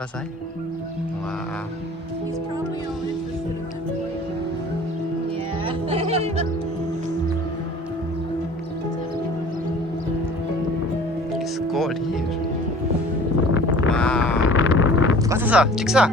Outside? Wow. He's probably all interested in that playground. Yeah. It's cold here. Wow. Kasa Chiksa.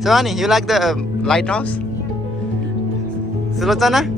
Savani, you like the lighthouse? Sulotana? A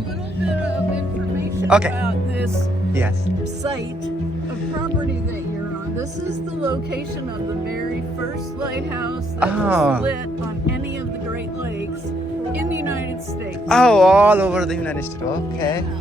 little bit of information Okay. about this Yes. site of property that you're on. This is the location of the very first lighthouse that was lit on any of the Great Lakes in the United States. Oh, all over the United States. Okay. Yeah.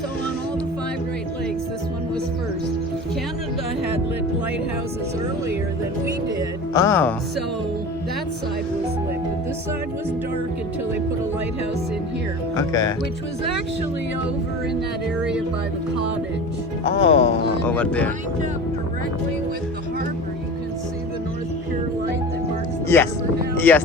So on all the 5 Great Lakes, this one was first. Canada had lit lighthouses earlier than we did. Oh. So that side was lit, but this side was dark until they put a lighthouse in here. Okay. Which was actually over in that area by the cottage. Oh, over there. Lined up directly with the harbor. You can see the North Pier light that marks the Yes. harbor now. Yes,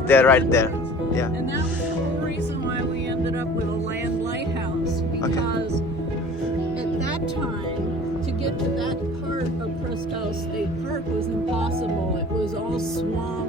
they're right there. Yeah. And that was the whole reason why we ended up with a land lighthouse, because at that time, to get to that part of Presque State Park was impossible. It was all swamp.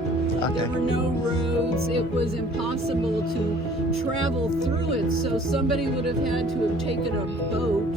There were no roads. It was impossible to travel through it. So somebody would have had to have taken a boat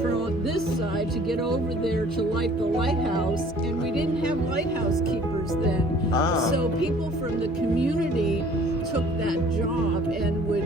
from this side to get over there to light the lighthouse. And we didn't have lighthouse keepers then. So people from the community took that job and would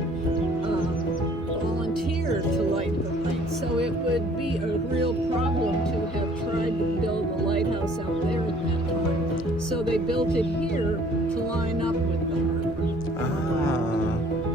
volunteer to light the light. So it would be a real problem to have tried to build a lighthouse out there at that time. So they built it here to line up with the harbor.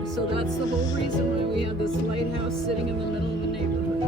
So that's the whole reason why we have this lighthouse sitting in the middle of the neighborhood.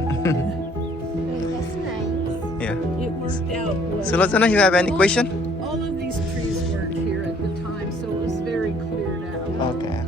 That's nice. Yeah. It worked out well. Sulotana, you have any question? All of these trees weren't here at the time, so it was very cleared out. Okay.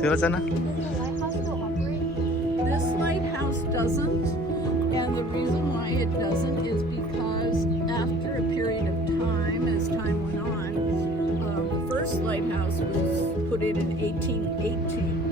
Sulotana? Does the lighthouse still operate? This lighthouse doesn't, and the reason why it doesn't is because after a period of time, as time went on, the first lighthouse was put in 1818.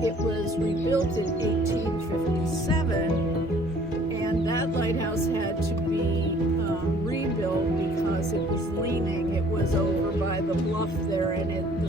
It was rebuilt in 1857, and that lighthouse had to be rebuilt because it was leaning. It was over by the bluff there, and the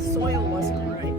soil wasn't right.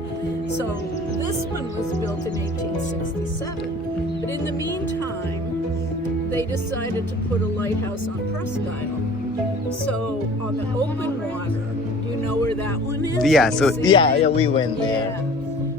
So this one was built in 1867. But in the meantime, they decided to put a lighthouse on Presque Isle. So on the open water, do you know where that one is? Yeah, Can you so see yeah, it? yeah, we went there. Yeah.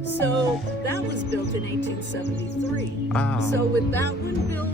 So that was built in 1873. Oh. So with that one built,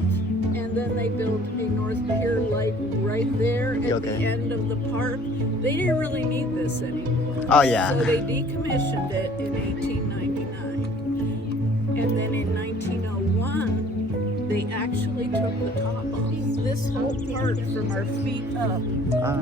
and then they built a North Pier light right there at the end of the park, they didn't really need this anymore. Oh, yeah. So they decommissioned it in 1899. And then in 1901, they actually took the top off. This whole part from our feet up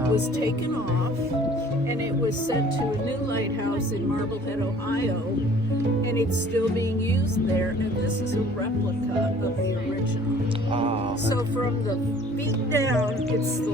was taken off, and it was sent to a new lighthouse in Marblehead, Ohio, and it's still being used there, and this is a replica of the original. So from the feet down, it's the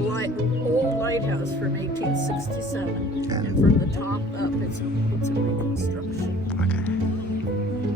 old lighthouse from 1867, and from the top up, it's a reconstruction. Okay.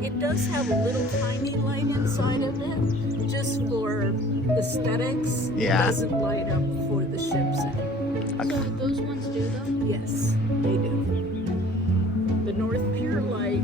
It does have a little tiny light inside of it, just for aesthetics. Yeah. It doesn't light up for the ships anymore. So those ones do though? Yes, they do. The North Pier light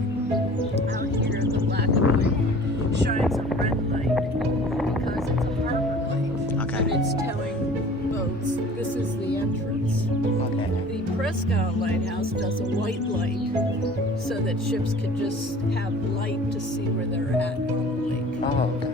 out here in the black and white shines a red light because it's a harbor light. Okay. And it's telling boats this is the entrance. Okay. The Presque Isle Lighthouse does a white light so that ships can just have light to see where they're at on the lake. Oh, okay.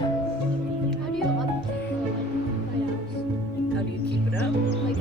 How do you upkeep the lighthouse? How do you keep it up? Like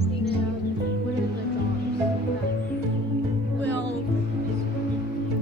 clean it up. What are the jobs? Well,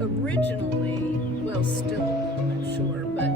originally, still, I'm not sure, but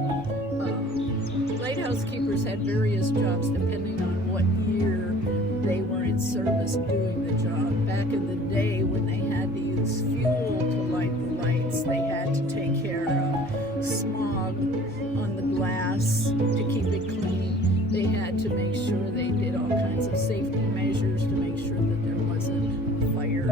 lighthouse keepers had various jobs depending on what year they were in service doing the job. Back in the day when they had to use fuel to light the lights, they had to take care of smog on the glass to keep it clean. They had to make sure they did all kinds of safety measures to make sure that there wasn't a fire.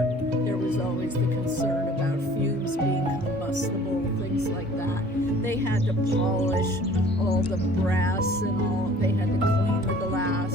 There was always the concern about fumes being combustible, things like that. They had to polish all the brass and all. They had to clean the glass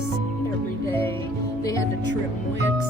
every day. They had to trim wicks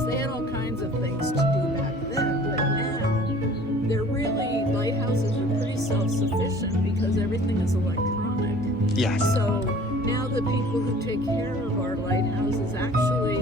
Yes. So now the people who take care of our lighthouses actually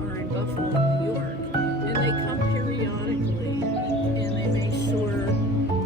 are in Buffalo, New York, and they come periodically and they make sure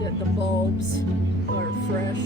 that the bulbs are fresh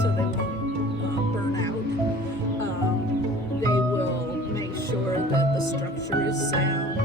so they won't burn out. They will make sure that the structure is sound.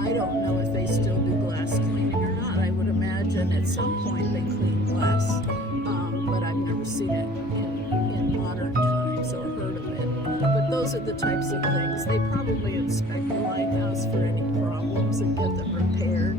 I don't know if they still do glass cleaning or not. I would imagine at some point they clean glass, but I've never seen it in modern times or heard of it. But those are the types of things. They probably inspect the lighthouse for any problems and get them repaired.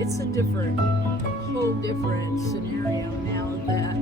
It's a whole different scenario now that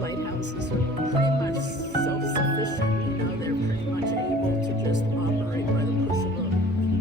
lighthouses are pretty much self-sufficient. You know, they're pretty much able to just operate by the push of a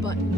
button.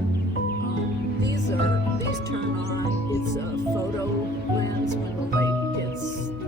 These turn on. It's a photo lens. When the light gets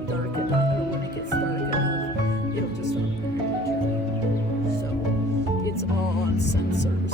dark enough, or when it gets dark enough, it'll just operate. So it's all on sensors.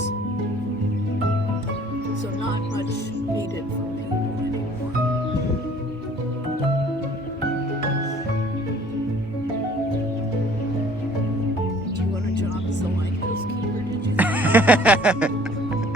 So not much needed from people anymore. Do you want a job as a lighthouse keeper? Did you?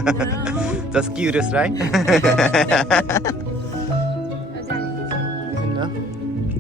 No. That's curious, right? No?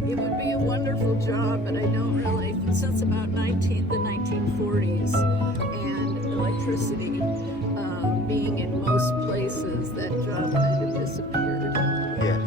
It would be a wonderful job, but I don't really, since about the 1940s, and electricity being in most places, that job kind of disappeared. Yes.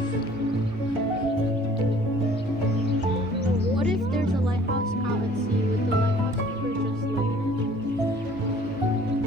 What if there's a lighthouse out at sea? Would the lighthouse keeper just live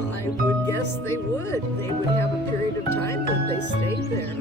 I would guess they would. They would have a period of time that they stayed there.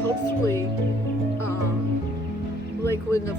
Hopefully, like when the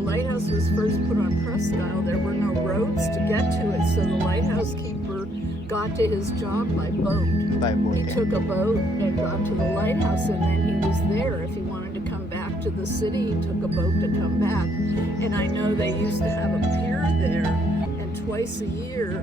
lighthouse was first put on Presque Isle, there were no roads to get to it, so the lighthouse keeper got to his job by boat. By boat, He yeah. took a boat and got to the lighthouse, and then he was there. If he wanted to come back to the city, he took a boat to come back. And I know they used to have a pier there, and twice a year,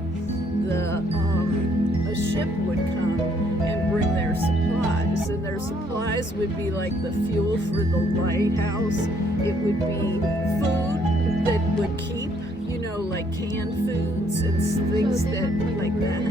a ship would come and bring their supplies, and their supplies would be like the fuel for the lighthouse. It would be food that would keep, you know, like canned foods and things that like that.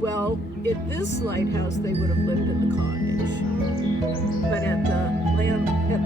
Well, at this lighthouse, they would have lived in the cottage, but at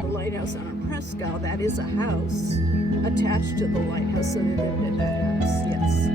the lighthouse on Presque Isle, that is a house attached to the lighthouse, so they lived in that house. Yes.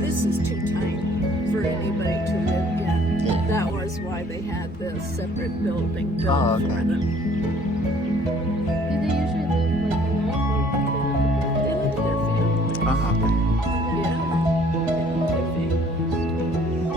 This is too tiny for anybody to live in. That was why they had the separate building built Oh, okay. for them. Do they usually live like alone or They live with their families. Okay. Yeah. They live with their families.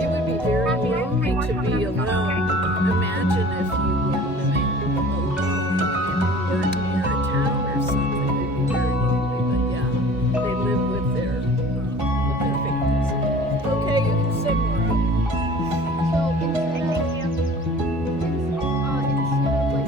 It would be very lonely to be alone. Imagine if you were living alone and you were near a town or something. It'd be very lonely. But yeah, they live with their families. Okay, you can sit more up. So instead of like just upkeeping the lighthouse,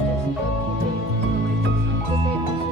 did they also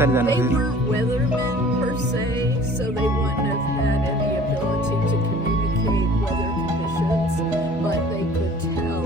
They weren't weathermen per se, so they wouldn't have had any ability to communicate weather conditions, but they could tell,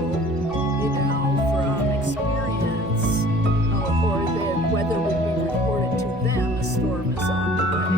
you know, from experience, or the weather would be reported to them, a storm is on the way.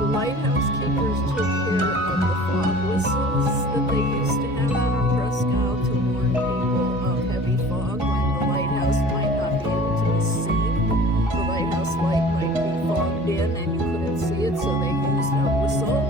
The lighthouse keepers took care of the fog whistles that they used to have out on Presque Isle to warn people of heavy fog when the lighthouse might not be able to be seen. The lighthouse light might be fogged in and you couldn't see it, so they used a whistle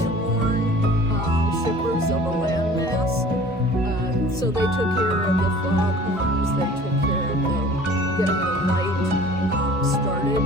to warn shippers of a landmass. So they took care of the fog horns, they took care of getting the light started.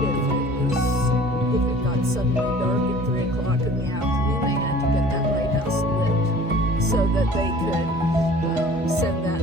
If it got suddenly dark at 3 o'clock in the afternoon, they had to get that lighthouse lit so that they could send that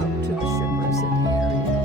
out to the shippers in the area.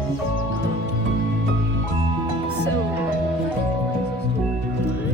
So,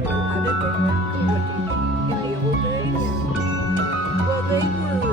how did they work? What do you mean? In the old days? Well, they were.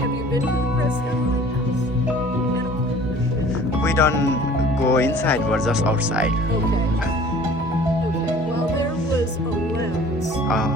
Have you been to the Presque Isle Lighthouse? We don't go go inside or just outside? Okay. Okay. Well, there was a lens. A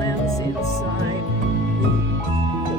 lens inside the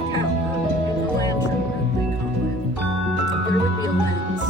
tower, in the lantern that they call it. There would be a lens,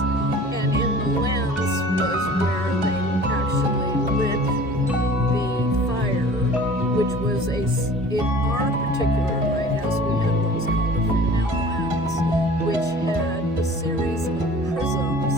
and in the lens was where they actually lit the fire, which was in our particular lighthouse, we had what was called a Fresnel lens, which had a series of prisms.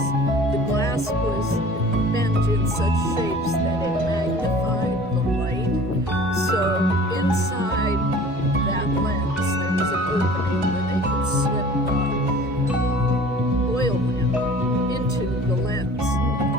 The glass was bent in such shapes that it magnified the light. So inside that lens, there was an opening where they could slip oil lamp into the lens,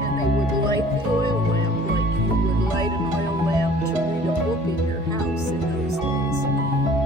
and they would light the oil lamp like you would light an oil lamp to read a book in your house in those days.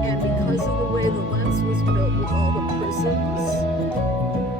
And because of the way the lens was built with all the prisms,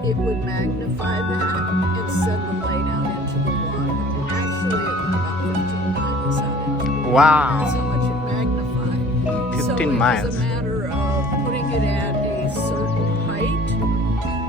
it would magnify that and send the light out into the water. And actually, it went about 15 miles out into the water. Wow. That's how much it magnified. 15 so it miles. was a matter of putting it at a certain height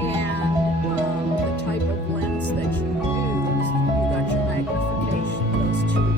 and the type of lens that you used. You got your magnification, those two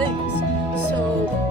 things. So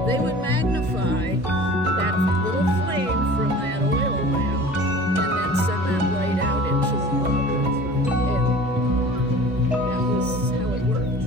they would magnify that little flame from that oil lamp and then send that light out into the water. And that was how it worked.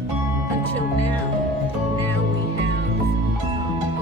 Until now. Now we have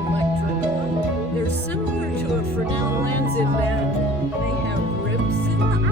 electrical. They're similar to a Fresnel lens in that they have ribs in them,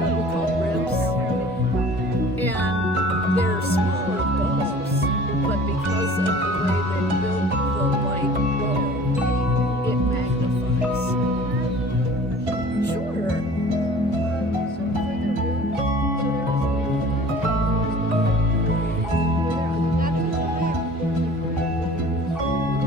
what we call ribs. And they're smaller bulbs, but because of the way they built the light bulb, it magnifies. Sure.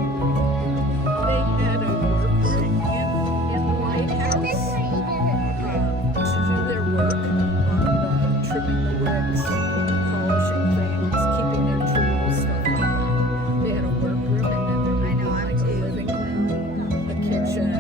They had a workroom in the lighthouse to do their work on trimming the wicks, polishing things, keeping their tools, stuff like that. They had a workroom, and then there was a living room, a kitchen, a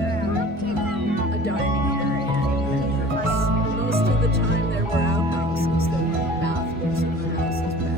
dining area, and bedrooms. Most of the time there were outhouses. There were bathrooms in the houses back then.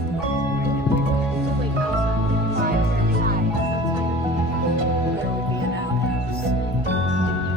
There would be an outhouse.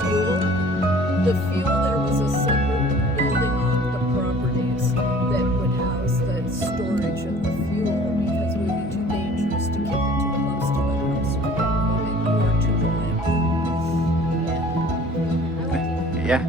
The fuel, there was a separate building on the properties that would house the storage of the fuel because it would be too dangerous to keep it too close to the house or to the land. Yeah.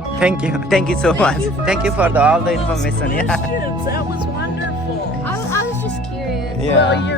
Thank you so much. Thank you for all the information. Yeah. Questions. That was wonderful. I was just curious. Yeah. Well, you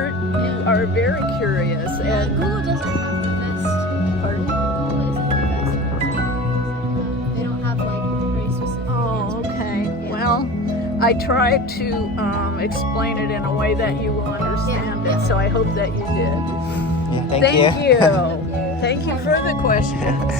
are very curious, and Google doesn't have the best. pardon? Google isn't the best. They don't have like very specific Oh, answers. okay. Yeah. Well, I tried to explain it in a way that you will understand Yeah. it, so I hope that you did. Yeah, thank you. you. Thank you for the questions.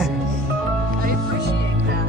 I appreciate that.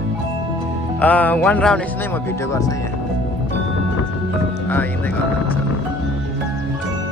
One round यसमै म video गर्छु यहाँ हिँड्दै गर्नुहुन्छ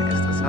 यस्तो छ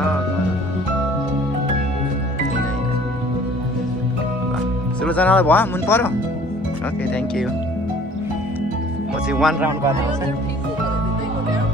सुरुजनालाई भयो मुन पर्यो ओके थ्याङ्क यू म चाहिँ वान राउन्ड गर्न आउँछ Other people, did they go down?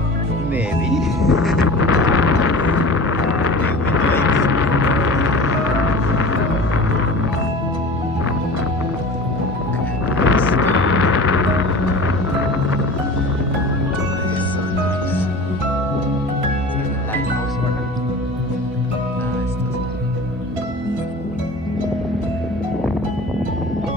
Maybe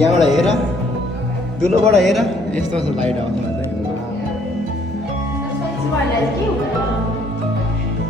यहाँबाट हेर दुलोबाट हेर यस्तो छ लाइट हाउसमा चाहिँ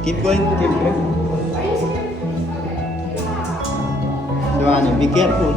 किप going Joanne, be careful.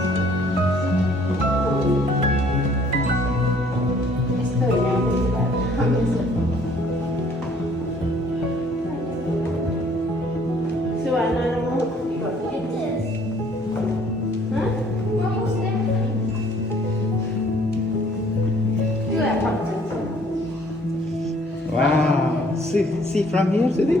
Wow, see from here, see?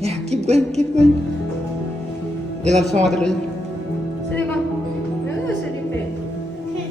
Yeah, keep going. There's also other. Okay,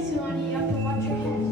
Suwani, you have to watch your head.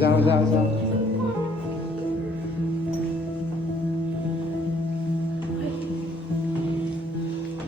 जाओ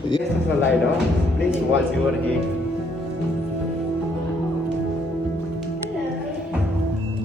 This is a light on. Please watch your head.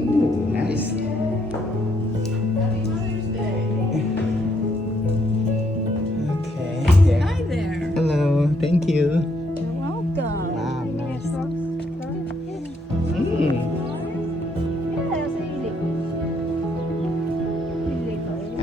Ooh, nice. Happy Mother's Day. Okay. Yeah. Hi there. Hello. Thank you. You're welcome. Wow, nice.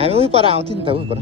हामी उही पर आउँथ्यो नि त उही पर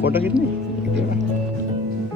photo खिच्ने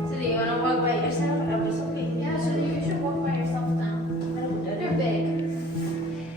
So do you want to walk by yourself? I was hoping. Yeah, so you should walk by yourself now. I don't know. They're big.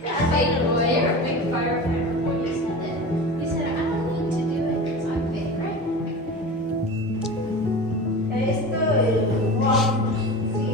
Yeah, big boy. You're a big firefighter boy. You said it. You said, I don't need to do it because I'm big, right?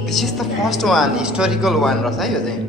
This is the first one, historical one रहेछ है यो चाहिँ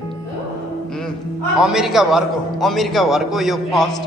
America भरको यो first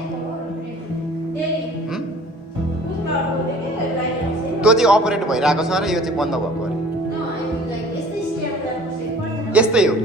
त्यो चाहिँ अपरेट भइरहेको छ र यो चाहिँ बन्द भएको अरे No, I mean, like, is this camera that was important? यस्तै हो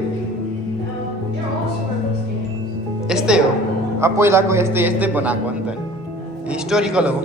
They're also working stadiums. यस्तै हो अब पहिलाको यस्तै बनाएको हो नि त हिस्टोरिकल हो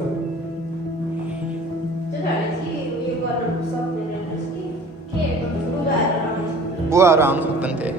बुवाहरू आउनु सक्दैन थिए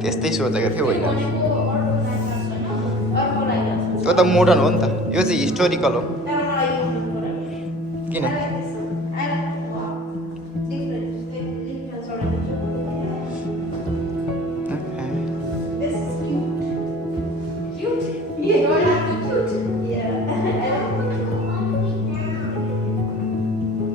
त्यस्तै सोचेको थियो होइन त्यो त मोडर्न हो नि त यो चाहिँ हिस्टोरिकल हो किन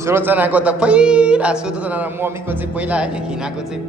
सुलोचनाको त पहिला सुलोचना र मम्मीको चाहिँ पहिला होइन हिनाको चाहिँ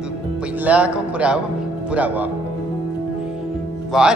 पहिलाको कुरा हो पुरा भयो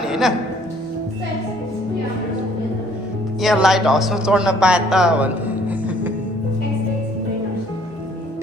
नि होइन यहाँ लाइट हाउसमा चढ्न पाए त भन्थे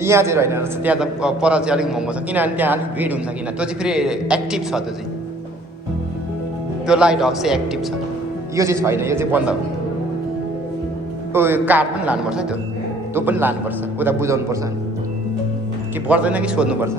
यहाँ चाहिँ होइन रहेछ त्यहाँ त पर चाहिँ अलिक महँगो छ किनभने त्यहाँ अलिक भिड हुन्छ किन त्यो चाहिँ फेरि एक्टिभ छ त्यो चाहिँ त्यो लाइट हाउस चाहिँ एक्टिभ छ यो चाहिँ छैन यो चाहिँ बन्द हो यो कार्ड पनि लानुपर्छ है त्यो पनि लानुपर्छ उता बुझाउनुपर्छ कि पर्दैन कि सोध्नुपर्छ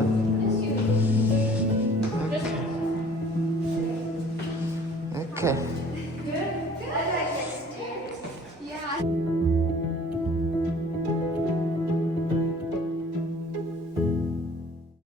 ओके